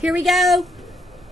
Here we go.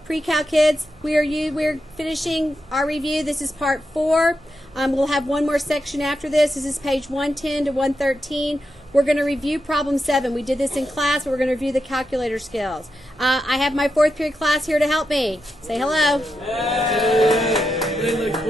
Precal kids, we're finishing our review. This is part 4. We'll have one more section after this. This is page 110 to 113. We're going to review problem 7. We did this in class, but we're going to review the calculator skills. I have my 4th period class here to help me. Say hello.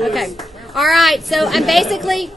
Okay. All right. So I'm basically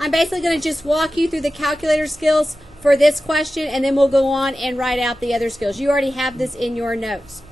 going to just walk you through the calculator skills for this question, and then we'll go on and write out the other skills. You already have this in your notes.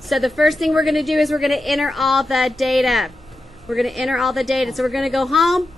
So the first thing we're going to do is we're going to enter all the data. We're going to enter all the data. So we're going to go home.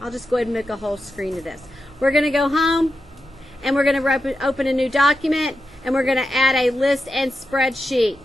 I'll just go ahead and make a whole screen of this. We're going to go home, and we're going to open a new document, and we're going to add a list and spreadsheet.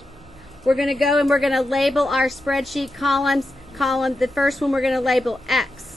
We're going to go and we're going to label our spreadsheet columns. The first one we're going to label X.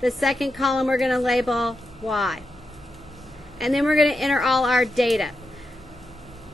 The second column we're going to label Y. And then we're going to enter all our data.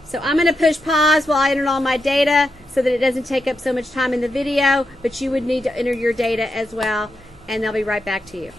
So I'm going to push pause while I enter all my data so that it doesn't take up so much time in the video, but you would need to enter your data as well, and they'll be right back to you.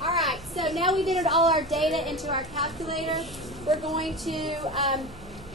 All right, so now we've entered all our data into our calculator. We're going to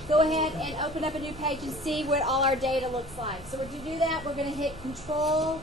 go ahead and open up a new page and see what all our data looks like. So to do that, we're going to hit Control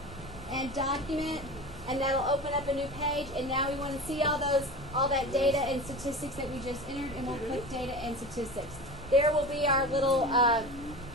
and Document, and that'll open up a new page. And now we want to see all that data and statistics that we just entered, and we'll click Data and Statistics. There will be our little,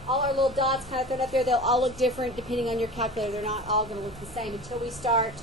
all our little dots kind of thrown up there. They'll all look different depending on your calculator. They're not all going to look the same until we start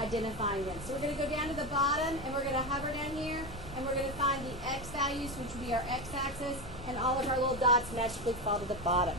identifying them. So we're going to go down to the bottom, and we're going to hover down here, and we're going to find the X values, which will be our X-axis, and all of our little dots magically fall to the bottom.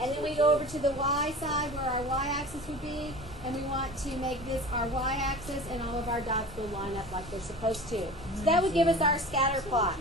And then we go over to the Y side where our Y-axis would be, and we want to make this our Y-axis, and all of our dots will line up like they're supposed to. So that would give us our scatter plot.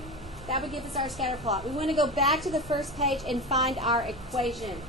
We want to go back to the first page and find our equation.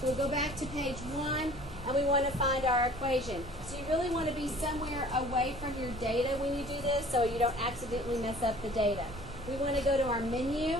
So we'll go back to page 1, and we want to find our equation. So you really want to be somewhere away from your data when you do this so you don't accidentally mess up the data. We want to go to our menu,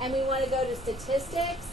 and we want to go to Statistics,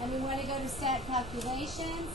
and we want to go to Stat Calculations,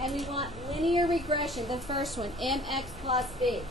and we want Linear Regression, the first one, MX plus B.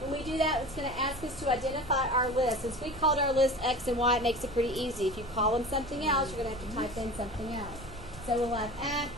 When we do that, it's going to ask us to identify our list. Since we called our list X and Y, it makes it pretty easy. If you call them something else, you're going to have to type in something else. So we'll have X,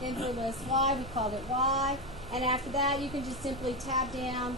then for list Y, we called it Y, and after that, you can just simply tab down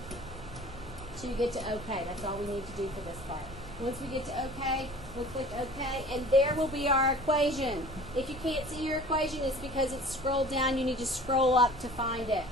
till you get to OK. That's all we need to do for this part. Once we get to OK, we'll click OK, and there will be our equation. If you can't see your equation, it's because it's scrolled down. You need to scroll up to find it.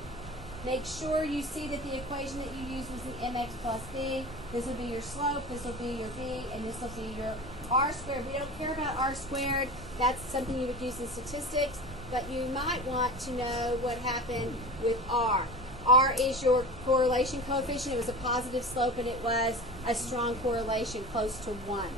Make sure you see that the equation that you used was the mx plus b. This will be your slope, this will be your b, and this will be your r squared. We don't care about r squared. That's something you would use in statistics, but you might want to know what happened with r. R is your correlation coefficient. It was a positive slope, and it was a strong correlation, close to 1.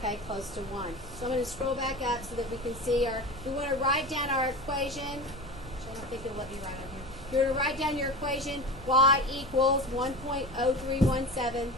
Okay, close to 1. So I'm going to scroll back up so that we can see we want to write down our equation. Actually, I don't think it'll let me write up here. You're going to write down your equation, y equals 1.0317x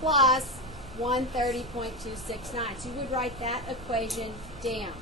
plus 130.269. So you would write that equation down.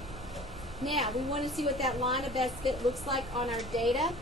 Now, we want to see what that line of best fit looks like on our data.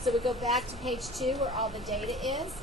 So we go back to page 2 where all the data is,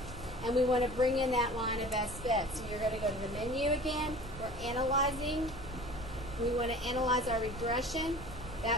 and we want to bring in that line of best fit. So you're going to go to the menu again. We're analyzing. We want to analyze our regression. We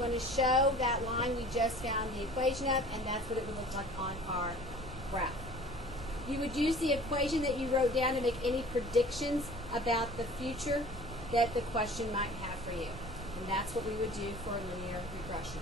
want to show that line we just found the equation of, and that's what it would look like on our graph. You would use the equation that you wrote down to make any predictions about the future that the question might have for you. And that's what we would do for linear regression.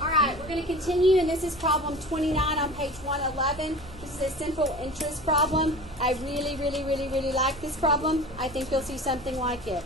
All right, we're going to continue, and this is problem 29 on page 111. This is a simple interest problem. I really, really, really, really like this problem. I think you'll see something like it.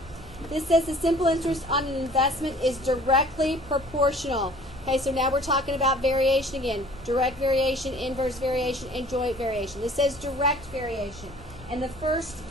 This says the simple interest on an investment is directly proportional. Okay, so now we're talking about variation again. Direct variation, inverse variation, and joint variation. This says direct variation. And the first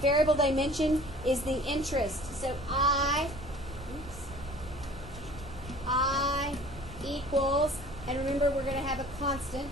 variable they mention is the interest. So I equals, and remember we're going to have a constant,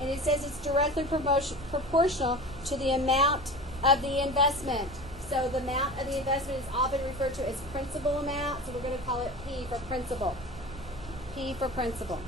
and it says it's directly proportional to the amount of the investment. So the amount of the investment is often referred to as principal amount, so we're going to call it P for principal. P for principal.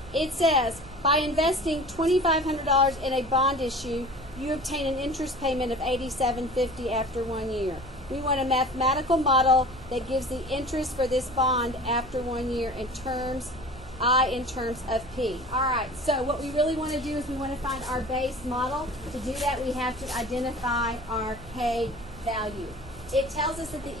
It says, by investing $2,500 in a bond issue, you obtain an interest payment of $87.50 after 1 year. We want a mathematical model that gives the interest for this bond after 1 year in terms of P. All right, so what we really want to do is we want to find our base model. To do that, we have to identify our K value. It tells us that the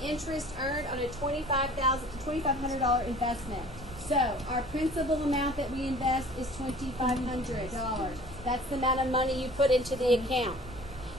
interest earned on a $2,500 investment. So our principal amount that we invest is $2,500. That's the amount of money you put into the account.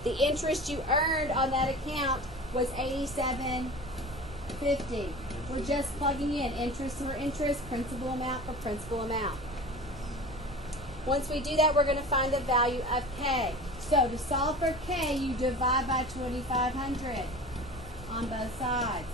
The interest you earned on that account was $87.50. We're just plugging in interest for interest, principal amount for principal amount. Once we do that, we're going to find the value of K. So to solve for K, you divide by 2,500 on both sides.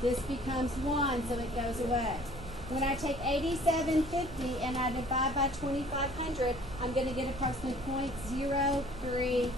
This becomes 1, so it goes away. When I take $87.50 and I divide by 2,500, I'm going to get approximately 0.035.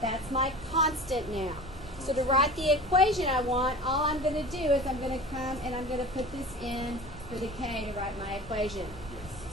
That's my constant now. So to write the equation I want, all I'm going to do is I'm going to come and I'm going to put this in for the K to write my equation.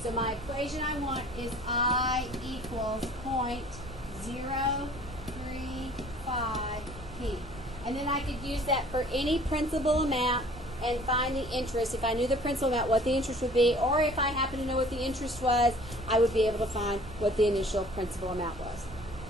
So my equation I want is I equals 0.035P. And then I could use that for any principal amount and find the interest. If I knew the principal amount, what the interest would be, or if I happen to know what the interest was, I would be able to find what the initial principal amount was.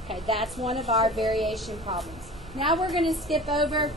Okay, that's one of our variation problems. Now we're going to skip over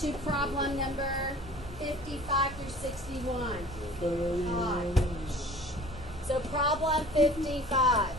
to problem number 55 through 61. So problem 55.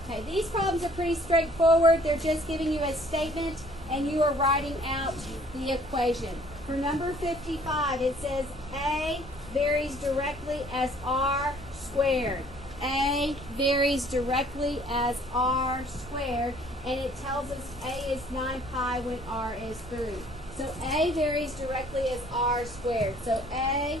Okay, these problems are pretty straightforward. They're just giving you a statement and you are writing out the equation. For number 55, it says A varies directly as R squared. A varies directly as R squared, and it tells us A is 9 pi when R is 3. So A varies directly as R squared. So A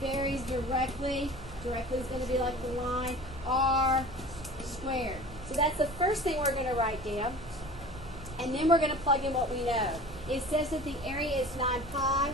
varies directly is going to be like the line, R squared. So that's the first thing we're going to write down. And then we're going to plug in what we know. It says that the area is 9 pi.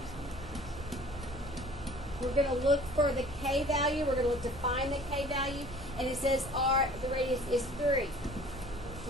We're going to look for the K value. We're going to look to find the K value. And it says R, the radius is 3.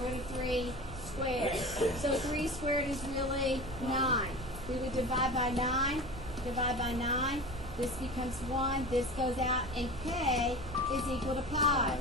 Root of 3 squared. So 3 squared is really 9. We would divide by 9. Divide by 9. This becomes 1. This goes out. And K is equal to pi.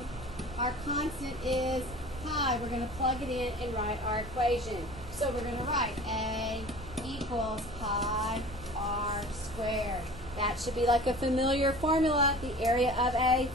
Our constant is pi. We're going to plug it in and write our equation. So we're going to write A equals pi R squared. That should be like a familiar formula. The area of a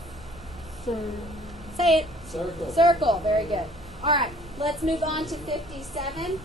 say it. Circle. Circle. Very good. All right. Let's move on to 57.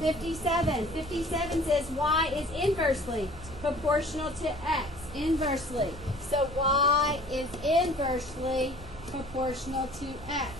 Fifty-seven says y is inversely proportional to x. Inversely. So y is inversely proportional to x.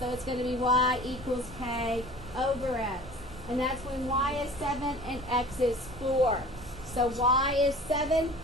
So it's going to be y equals k over x. And that's when y is 7 and x is 4. So y is 7,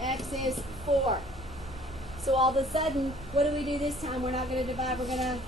x is 4. So all of a sudden, what do we do this time? We're not going to divide, we're going to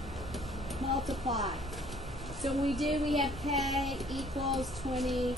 multiply. So when we do, we have k equals 28.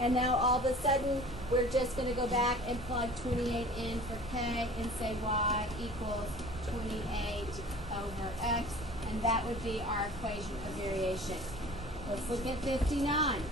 And now all of a sudden, we're just going to go back and plug 28 in for k and say y equals 28 over x. And that would be our equation of variation. Let's look at 59.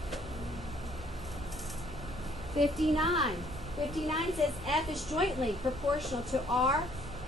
59 says f is jointly proportional to r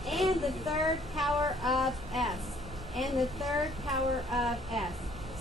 and the third power of s. And the third power of s.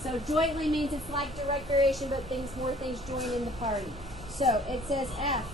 So jointly means it's like direct variation, but more things join in the party. So it says f.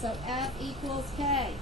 So f equals k.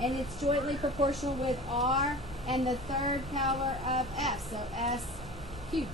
And it's jointly proportional with r and the third power of s. So s cubed.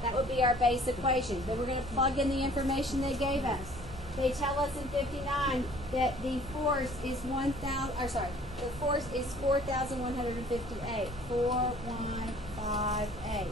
That would be our base equation. Then we're going to plug in the information they gave us. They tell us in 59 that the force is 4,158. 4158.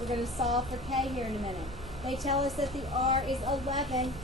We're going to solve for k here in a minute. They tell us that the r is 11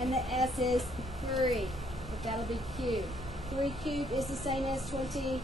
and the s is 3. but that'll be cubed. 3 cubed is the same as 27.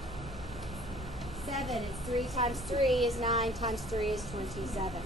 It's 3 times 3 is 9 times 3 is 27.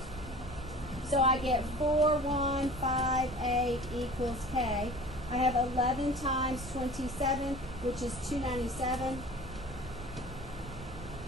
So I get 4158 equals K. I have 11 times 27, which is 297.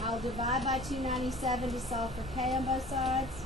I'll divide by 297 to solve for K on both sides.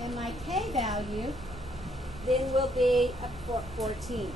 And my K value then will be a 14.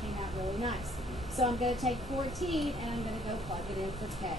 Came out really nice. So I'm going to take 14 and I'm going to go plug it in for K.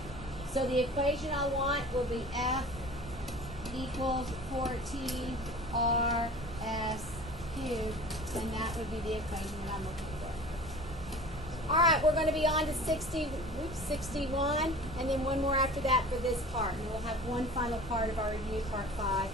So the equation I want will be F equals 14 RS cubed, and that would be the equation that I'm looking for. All right, we're going to be on to 61, and then one more after that for this part. And we'll have one final part of our review, part 5,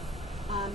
and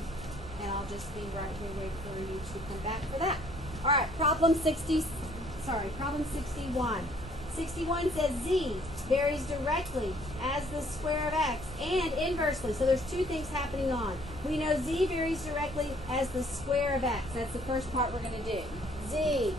I'll just be right here waiting for you to come back for that. All right, problem 61. 61 says Z varies directly as the square of X and inversely. So there's two things happening on. We know Z varies directly as the square of X. That's the first part we're going to do. Z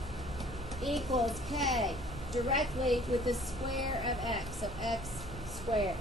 equals K directly with the square of X, so X squared.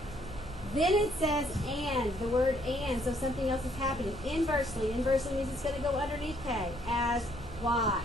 Then it says and, the word and, so something else is happening. Inversely. Inversely means it's going to go underneath K as Y.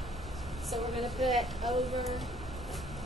So we're going to put over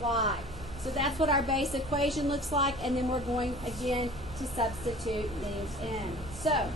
Y. So that's what our base equation looks like, and then we're going again to substitute things in. So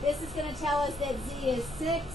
this is going to tell us that Z is 6.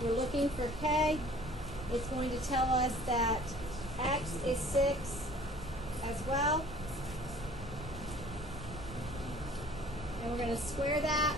We're looking for K. It's going to tell us that X is 6 as well. And we're going to square that.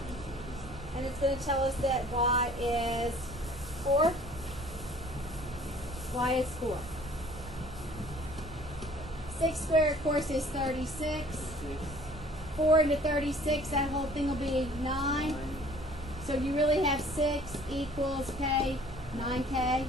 And it's going to tell us that Y is 4. Y is 4. 6 squared, of course, is 36. 4 into 36, that whole thing will be 9. So you really have 6 equals K, 9K.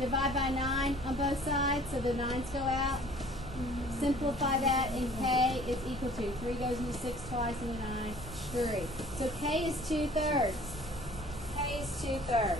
Divide by 9 on both sides, so the 9's go out. Simplify that, and K is equal to 3 goes into 6 twice, and 9, 3. So K is 2/3. K is 2/3.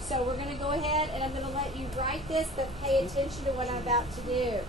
So we're going to go ahead, and I'm going to let you write this, but pay attention to what I'm about to do.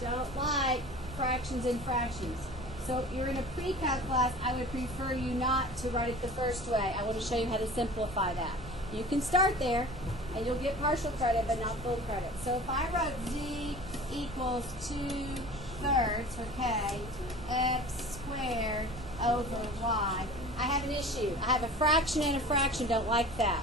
Don't like fractions and fractions. So if you're in a pre-calc class, I would prefer you not to write it the first way. I want to show you how to simplify that. You can start there, and you'll get partial credit, but not full credit. So if I wrote Z equals 2/3 for K, X squared over Y, I have an issue. I have a fraction and a fraction. Don't like that.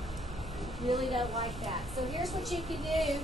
Really don't like that. So here's what you can do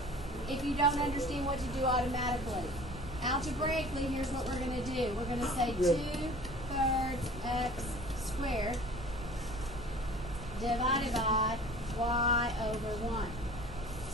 if you don't understand what to do automatically. Algebraically, here's what we're going to do. We're going to say 2/3 X squared divided by Y over 1.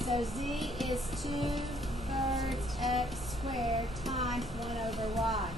So Z is 2/3 X squared times 1 over Y.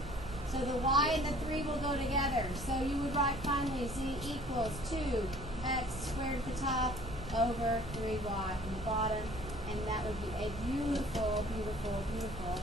So the Y and the 3 will go together. So you would write finally Z equals 2X squared at the top over 3Y on the bottom. And that would be a beautiful, beautiful, beautiful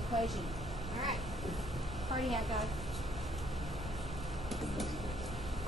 equation. All right. Party hat, guys.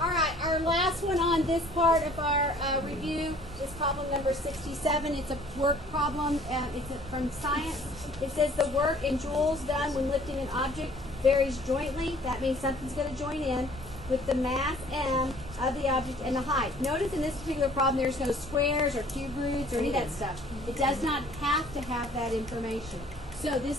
All right, our last one on this part of our review is problem number 67. It's a work problem. It's from science. It says the work in joules done when lifting an object varies jointly. That means something's going to join in with the mass m of the object and the height. Notice in this particular problem there's no squares or cube roots or any of that stuff. It does not have to have that information. So this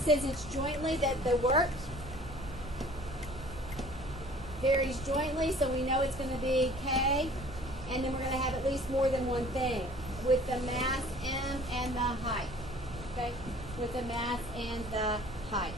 says it's jointly that the work varies jointly, so we know it's going to be K, and then we're going to have at least more than one thing with the mass m and the height. Okay, with the mass and the height.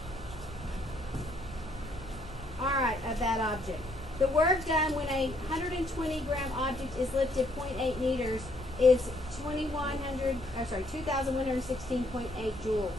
All right, of that object. The work done when a 120-gram object is lifted 0.8 meters is 2,116.8 joules.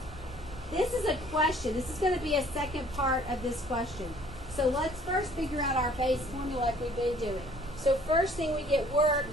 This is a question. This is going to be a second part of this question. So let's first figure out our base formula like we've been doing. So first thing we get work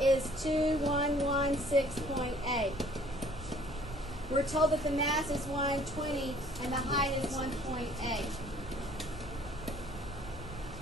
is 2,116.8. We're told that the mass is 120 and the height is 1.8.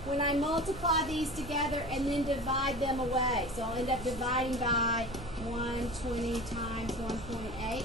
when I multiply these together and then divide them away. So I'll end up dividing by 120 times 1.8.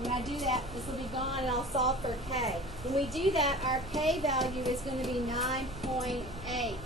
When I do that, this will be gone and I'll solve for k. When we do that, our k value is going to be 9.8.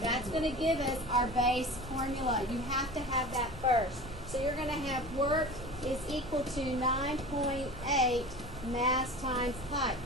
That's going to give us our base formula. You have to have that first. So you're going to have work is equal to 9.8 mass times height.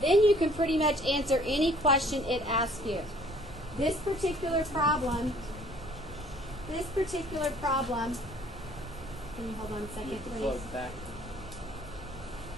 Then you can pretty much answer any question it asks you. This particular problem, can you hold on a second, please?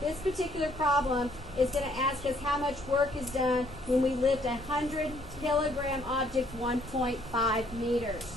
This particular problem is going to ask us how much work is done when we lift a 100-kilogram object 1.5 meters.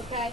Okay?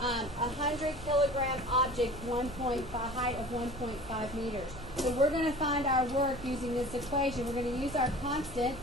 A 100-kilogram object, height of 1.5 meters. So we're going to find our work using this equation. We're going to use our constant,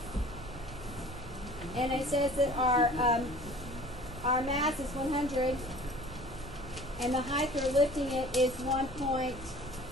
and it says that our mass is 100, and the height we're lifting it is 1.5,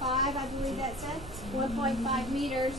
I believe that said, 1.5 meters.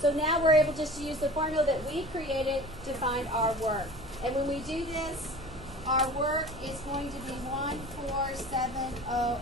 So now we're able just to use the formula that we created to find our work. And when we do this, our work is going to be 1470,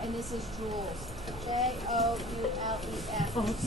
and this is joules. Joules.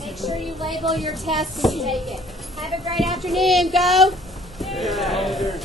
Make sure you label your test when you take it. Have a great afternoon. Go! Yeah.